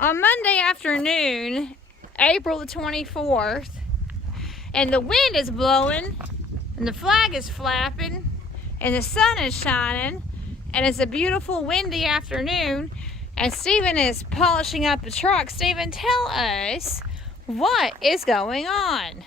On Monday afternoon, April the 24th, and the wind is blowing, and the flag is flapping, and the sun is shining, and it's a beautiful windy afternoon, and Stephen is polishing up the truck. Stephen, tell us what is going on.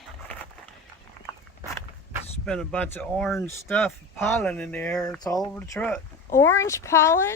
It's been a bunch of orange stuff, pollen in the air. It's all over the truck. Orange pollen?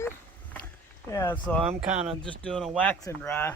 Yeah, so I'm kind of just doing a wax and dry.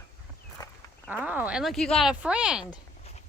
Oh, and look, you got a friend.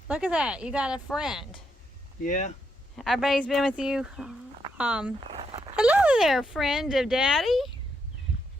Look at that, you got a friend. Yeah. Everybody's been with you. Hello there, friend of Daddy.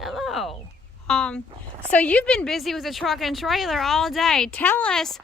Hello. So you've been busy with the truck and trailer all day. Tell us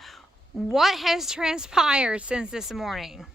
what has transpired since this morning.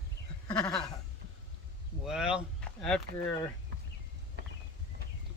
Well, after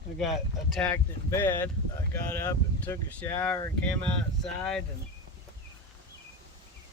I got attacked in bed, I got up and took a shower and came outside, and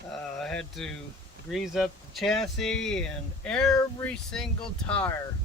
I had to grease up the chassis, and every single tire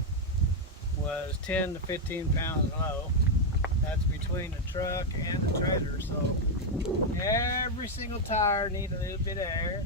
was 10 to 15 pounds low. That's between the truck and the trailer, so every single tire needs a little bit of air.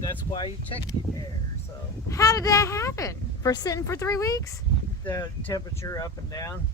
That's why you check the air. So How did that happen? For sitting for 3 weeks? the temperature up and down.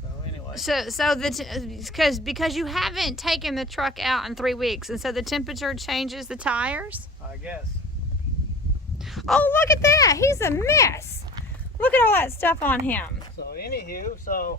So anyway. Because you haven't taken the truck out in 3 weeks, and so the temperature changes the tires? I guess. Oh, look at that. He's a mess. Look at all that stuff on him. So anywho, so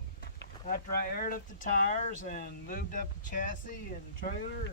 after I aired up the tires and moved up the chassis and the trailer,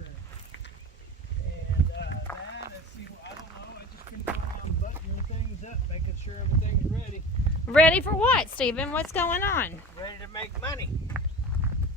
and let's see, I don't know, I just been going on buttoning things up, making sure everything's ready. Ready for what, Stephen? What's going on? Ready to make money.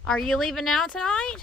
Are you leaving out tonight?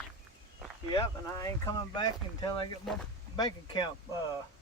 Yep, and I ain't coming back until I get my bank account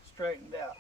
straightened out.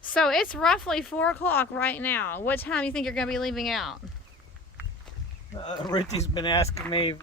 So it's roughly 4 o'clock right now. What time do you think you're going to be leaving out? Ruthie's been asking me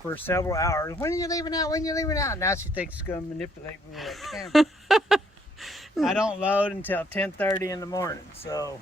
for several hours, when are you leaving out, when are you leaving out? Now she thinks she's going to manipulate me with that camera. I don't load until 10:30 in the morning, so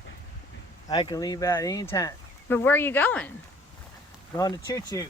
I can leave out anytime. But where are you going? Going to Choo Choo.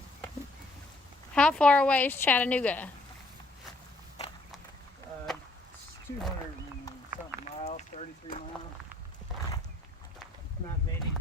How far away is Chattanooga? It's 200 and something miles, 33 miles. Not many.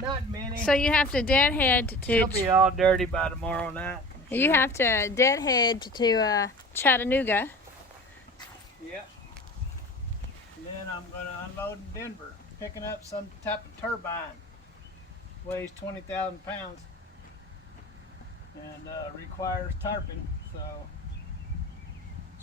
Not many. So you have to deadhead to... She'll be all dirty by tomorrow night. You have to deadhead to Chattanooga. Yep. And then I'm going to unload in Denver, picking up some type of turbine. Weighs 20,000 pounds and requires tarping, so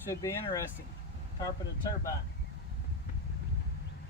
should be interesting. Tarping a turbine.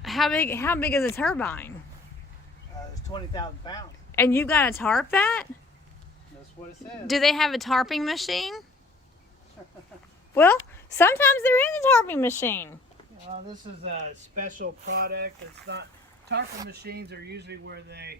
How big is a turbine? It's 20,000 pounds. And you got to tarp that? That's what it says. Do they have a tarping machine? Well, sometimes there is a tarping machine. This is a special product. It's not. Tarping machines are usually where they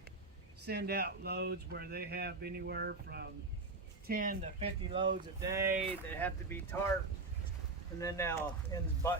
send out loads where they have anywhere from 10 to 50 loads a day that have to be tarped, and then they'll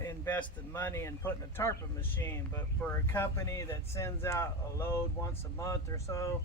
invest the money in putting a tarping machine. But for a company that sends out a load once a month or so,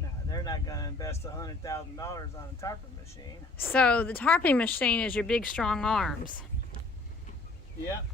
no, they're not going to invest $100,000 on a tarping machine. So the tarping machine is your big strong arms. Yep.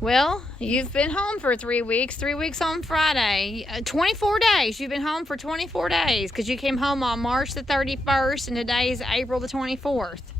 Well, you've been home for 3 weeks. 3 weeks on Friday. 24 days. You've been home for 24 days because you came home on March the 31st and today is April the 24th.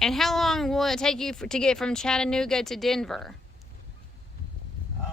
And how long will it take you to get from Chattanooga to Denver?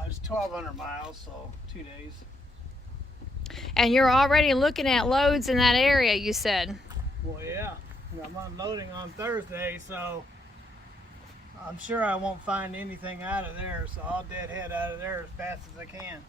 It's 1,200 miles, so 2 days. And you're already looking at loads in that area, you said. Well, yeah. I'm unloading on Thursday, so I'm sure I won't find anything out of there, so I'll deadhead out of there as fast as I can.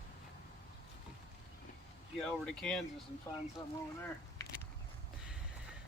Get over to Kansas and find something over there.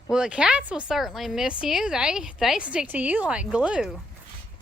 Well, the cats will certainly miss you. They stick to you like glue.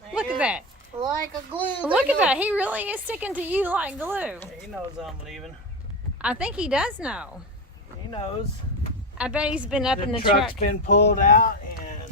Man, Look at that. Like a glue. Look at that. He really is sticking to you like glue. He knows I'm leaving. I think he does know. He knows. I bet he's been up in the truck's truck. been pulled out and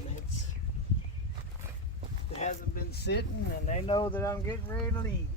it hasn't been sitting, and they know that I'm getting ready to leave.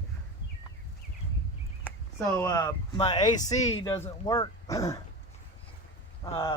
So my AC doesn't work.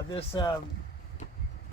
This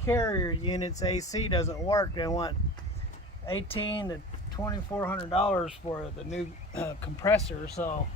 carrier unit's AC doesn't work. They want $1,800 to $2,400 for the new compressor. So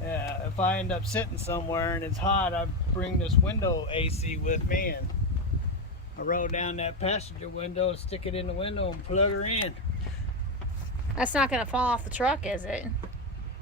yeah, if I end up sitting somewhere and it's hot, I bring this window AC with me, and I roll down that passenger window, stick it in the window, and plug her in. That's not going to fall off the truck, is it?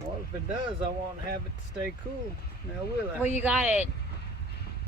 Well, if it does, I won't have it to stay cool. Now will I? Well, you got it.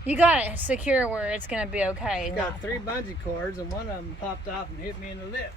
You got it secure where it's going to be okay. It's got 3 bungee cords, and one of them popped off and hit me in the lip.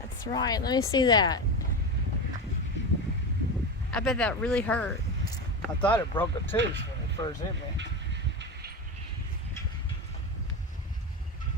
That's right. Let me see that. I bet that really hurt. I thought it broke a tooth when it first hit me.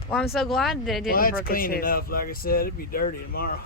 Well, I'm so glad that it didn't Well, break it's a clean tooth. enough. Like I said, it'd be dirty tomorrow.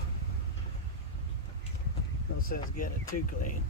No sense getting it too clean.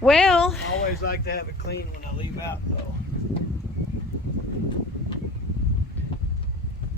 Well, I always like to have it clean when I leave out, though.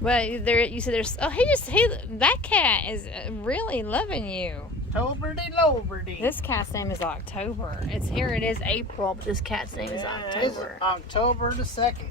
but there you said there's. Oh, that cat is really loving you. Toberty Loberty. This cat's name is October. Here it is April, but this cat's name is October. It's October the 2nd.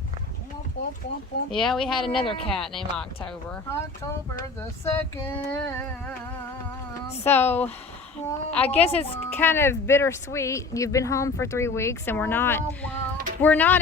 Yeah, we had another cat named October. October the 2nd. So, I guess it's kind of bittersweet. You've been home for 3 weeks, and we're not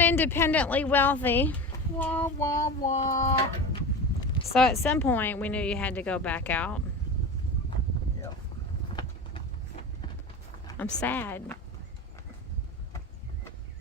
independently wealthy. So at some point, we knew you had to go back out. Yep. I'm sad.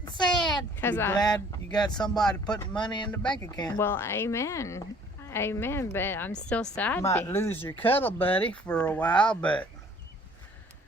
Sad. Because You're glad you got somebody putting money in the bank account. Well, amen. Amen, but I'm still sad. Might lose your cuddle buddy for a while, but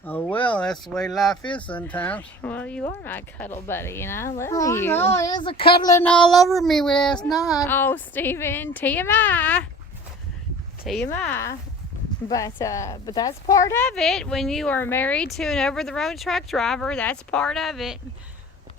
oh well, that's the way life is sometimes. Well, you are my cuddle buddy, and I love Oh you. no, there's a cuddling all over me last night. Oh, Stephen, TMI. TMI. But that's part of it. When you are married to an over-the-road truck driver, that's part of it.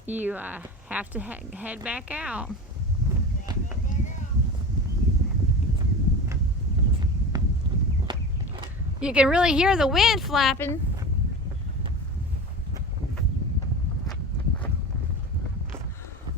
You have to head back out. You can really hear the wind flapping.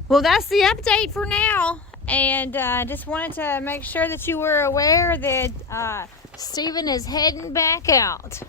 Well, that's the update for now. And just wanted to make sure that you were aware that Stephen is heading back out.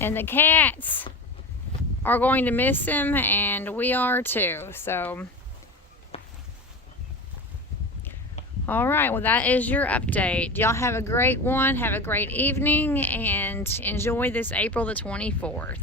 And the cats are going to miss him, and we are too. So, all right, well, that is your update. Y'all have a great one. Have a great evening, and enjoy this April the 24th.